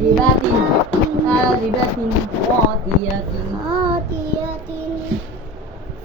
리바틴 리바틴 어디야틴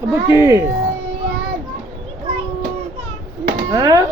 আব্বু কি হ্যাঁ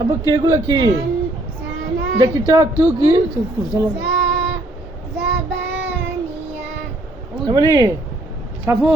আব্বু কি এগুলো কি দেখি তো একটু কি চলো এমনি সাফু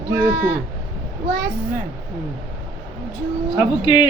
তুই একটু সাফু কি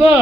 বা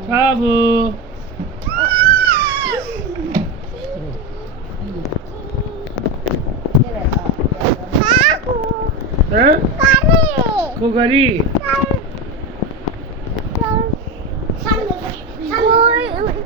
সাফু হ্যাঁ কোগারি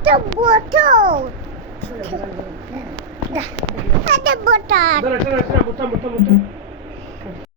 The bottle. The bottle. দাঁড়া দাঁড়া দাঁড়া মোটা মোটা মোটা